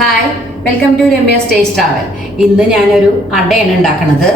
Hi, welcome to Ramya's taste travel. ഇന്ന് ഞാനൊരു അടയാണ് ഉണ്ടാക്കുന്നത്.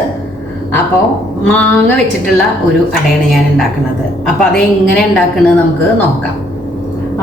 അപ്പോൾ മാങ്ങ വെച്ചിട്ടുള്ള ഒരു അടയാണ് ഞാൻ ഉണ്ടാക്കുന്നത്. അപ്പോൾ അതെങ്ങനെ ഉണ്ടാക്കുന്നത് നമുക്ക് നോക്കാം.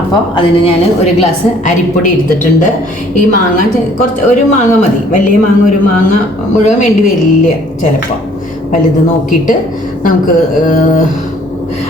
അപ്പോൾ അതിന് ഞാൻ ഒരു ഗ്ലാസ് അരിപ്പൊടി എടുത്തിട്ടുണ്ട്. ഈ മാങ്ങ ഒരു മാങ്ങ മതി, വലിയ മാങ്ങ ഒരു മാങ്ങ മുഴുവൻ വേണ്ടി വരില്ല, ചിലപ്പോൾ വലുത് നോക്കിയിട്ട് നമുക്ക്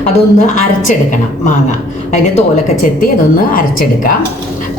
അതൊന്ന് അരച്ചെടുക്കണം. മാങ്ങ അതിൻ്റെ തോലൊക്കെ ചെത്തി അതൊന്ന് അരച്ചെടുക്കാം.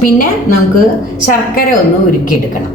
പിന്നെ നമുക്ക് ശർക്കര ഒന്ന് ഉരുക്കിയെടുക്കണം.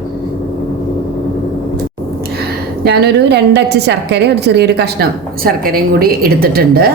ഞാനൊരു 2 അച്ച് ശർക്കര, ഒരു ചെറിയൊരു കഷ്ണം ശർക്കരയും കൂടി എടുത്തിട്ടുണ്ട്.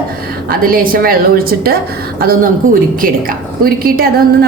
അതിൽ ലേശം വെള്ളം ഒഴിച്ചിട്ട് അതൊന്ന് നമുക്ക് ഉരുക്കിയെടുക്കാം. ഉരുക്കിയിട്ട് അതൊന്ന്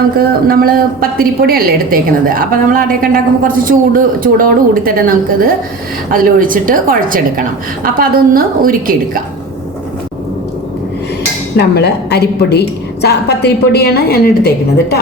നമ്മൾ പത്തിരിപ്പൊടിയല്ലേ എടുത്തേക്കുന്നത്. അപ്പോൾ നമ്മൾ അടയൊക്കെ ഉണ്ടാക്കുമ്പോൾ കുറച്ച് ചൂടോടുകൂടി തന്നെ നമുക്കത് അതിലൊഴിച്ചിട്ട് കുഴച്ചെടുക്കണം. അപ്പോൾ അതൊന്ന് ഉരുക്കിയെടുക്കാം. നമ്മൾ അരിപ്പൊടി പത്തിരിപ്പൊടിയാണ് ഞാൻ എടുത്തേക്കുന്നത് കേട്ടോ.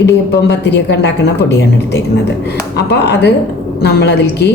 ഇടിയപ്പം പത്തിരിയൊക്കെ ഉണ്ടാക്കുന്ന പൊടിയാണ് എടുത്തേക്കുന്നത്. അപ്പോൾ അത് നമ്മളതിലേക്ക്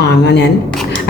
മാങ്ങ ഞാൻ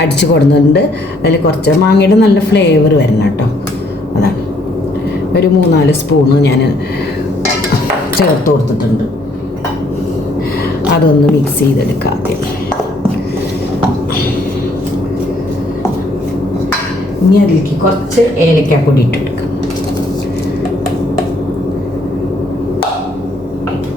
അടിച്ചു കൊടുക്കുന്നുണ്ട്. അതിൽ കുറച്ച് മാങ്ങയുടെ നല്ല ഫ്ലേവർ വരണം കേട്ടോ. അതാണ് ഒരു 3-4 സ്പൂണ് ഞാൻ ചേർത്ത് കൊടുത്തിട്ടുണ്ട്. അതൊന്ന് മിക്സ് ചെയ്തെടുക്കാം ആദ്യം. ഇനി അതിലേക്ക് കുറച്ച് ഏലക്കാപ്പൊടി ഇട്ടെടുക്കാം.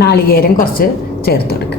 നാളികേരം കുറച്ച് ചേർത്ത് കൊടുക്കുക.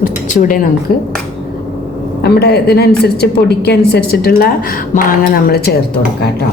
കുറച്ചുകൂടെ നമുക്ക് നമ്മുടെ ഇതിനനുസരിച്ച് പൊടിക്കനുസരിച്ചിട്ടുള്ള മാങ്ങ നമ്മൾ ചേർത്ത് കൊടുക്കാം കേട്ടോ.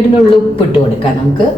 ഒരു നുള്ളി ഉപ്പിട്ട് കൊടുക്കാം നമുക്ക്.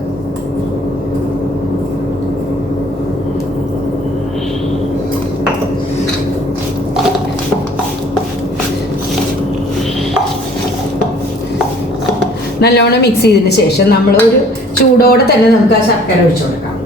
നല്ലോണം മിക്സ് ചെയ്തതിന് ശേഷം നമ്മൾ ഒരു ചൂടോടെ തന്നെ നമുക്ക് ആ ശർക്കര ഒഴിച്ചു കൊടുക്കാം.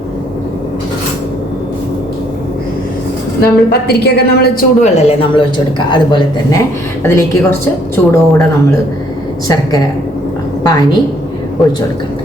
നമ്മൾ പത്തിരിക്കൊക്കെ നമ്മൾ ചൂടുവെള്ളമല്ലേ നമ്മൾ ഒഴിച്ചു കൊടുക്കുക, അതുപോലെ തന്നെ അതിലേക്ക് കുറച്ച് ചൂടോടെ നമ്മൾ ശർക്കര പാനി ഒഴിച്ചു കൊടുക്കുന്നുണ്ട്.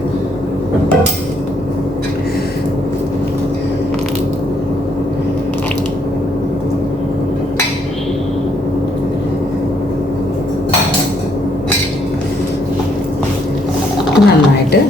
നന്നായിട്ട്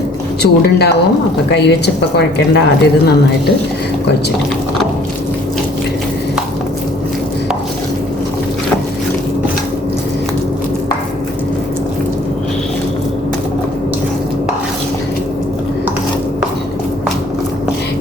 ചൂടുണ്ടാവും. അപ്പോൾ കൈ വെച്ചപ്പോൾ കുഴക്കേണ്ട, ആദ്യം ഇത് നന്നായിട്ട് കുഴച്ചെടുക്കും.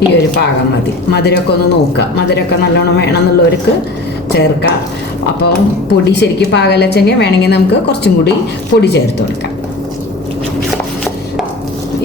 ഈ ഒരു പാകം മതി. മധുരമൊക്കെ ഒന്ന് നോക്കുക. മധുരമൊക്കെ നല്ലോണം വേണമെന്നുള്ളവർക്ക് ചേർക്കാം. അപ്പം പൊടി ശരിക്കും പാകമല്ല വെച്ചെങ്കിൽ വേണമെങ്കിൽ നമുക്ക് കുറച്ചും കൂടി പൊടി ചേർത്ത് കൊടുക്കാം.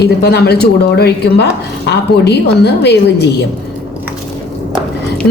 ഇതിപ്പോൾ നമ്മൾ ചൂടോടെ ഒഴിക്കുമ്പോൾ ആ പൊടി ഒന്ന് വേവ് ചെയ്യും.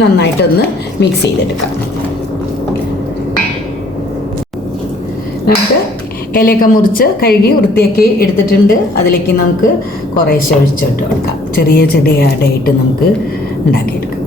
നന്നായിട്ടൊന്ന് മിക്സ് ചെയ്തെടുക്കാം. നമുക്ക് ഇലയൊക്കെ മുറിച്ച് കഴുകി വൃത്തിയാക്കി എടുത്തിട്ടുണ്ട്. അതിലേക്ക് നമുക്ക് കുറേശ്ശെ ഒഴിച്ചിട്ട് കൊടുക്കാം. ചെറിയ ചെറിയ അടയിട്ട് നമുക്ക് ഉണ്ടാക്കിയെടുക്കാം.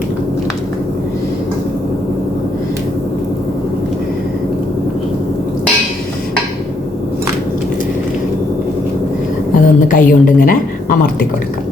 അതൊന്ന് കൈ കൊണ്ട് ഇങ്ങനെ അമർത്തി കൊടുക്കാം.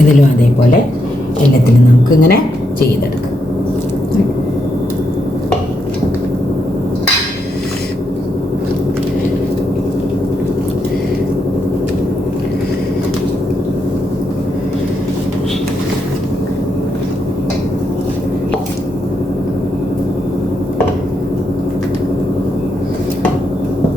ഇതിലും അതേപോലെ എല്ലാത്തിലും നമുക്കിങ്ങനെ ചെയ്തെടുക്കാം.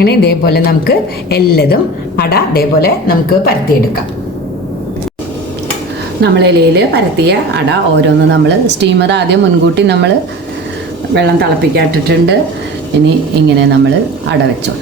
അങ്ങനെ ഇതേപോലെ നമുക്ക് എല്ലതും അട ഇതേപോലെ നമുക്ക് പരത്തിയെടുക്കാം. നമ്മൾ ഇലയിൽ പരത്തിയ അട ഓരോന്ന് നമ്മൾ സ്റ്റീമർ ആദ്യം മുൻകൂട്ടി നമ്മൾ വെള്ളം തിളപ്പിക്കാട്ടിട്ടുണ്ട്. ഇനി ഇങ്ങനെ നമ്മൾ അട വെച്ചോ.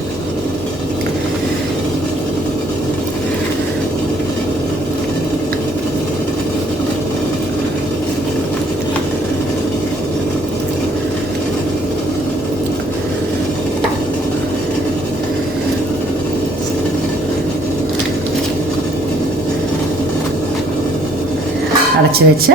അടച്ച് വെച്ച്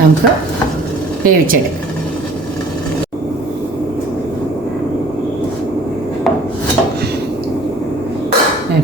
നമുക്ക് വേവിച്ചെടുക്കാം.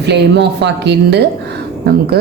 ഫ്ലെയിം ഓഫ് ആക്കിയിട്ടുണ്ട്. നമുക്ക്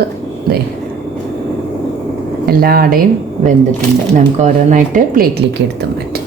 എല്ലാ അടയും വെന്തിട്ടുണ്ട്. നമുക്ക് ഓരോന്നായിട്ട് പ്ലേറ്റിലേക്ക് എടുത്തും പറ്റും.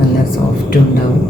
നല്ല സോഫ്റ്റ് ഉണ്ടാവും.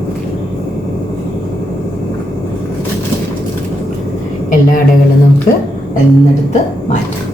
എല്ലാ അടകളും നമുക്ക് എന്നെടുത്ത് മാറ്റാം.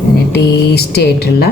പിന്നെ ടേസ്റ്റി ആയിട്ടുള്ള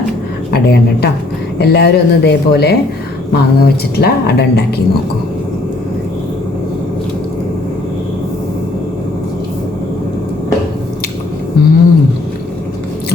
അടയാണ് കേട്ടോ. എല്ലാവരും ഒന്ന് ഇതേപോലെ മാങ്ങ വെച്ചിട്ടുള്ള അട ഉണ്ടാക്കി നോക്കൂ.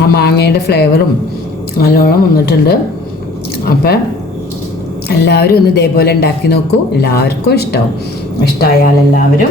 ആ മാങ്ങയുടെ ഫ്ലേവറും നല്ലോണം വന്നിട്ടുണ്ട്. അപ്പം എല്ലാവരും ഒന്ന് ഇതേപോലെ ഉണ്ടാക്കി നോക്കൂ. എല്ലാവർക്കും ഇഷ്ടമാവും. ഇഷ്ടമായാൽ എല്ലാവരും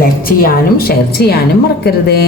ലൈക്ക് ചെയ്യാനും ഷെയർ ചെയ്യാനും മറക്കരുതേ.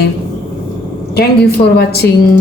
Thank you for watching.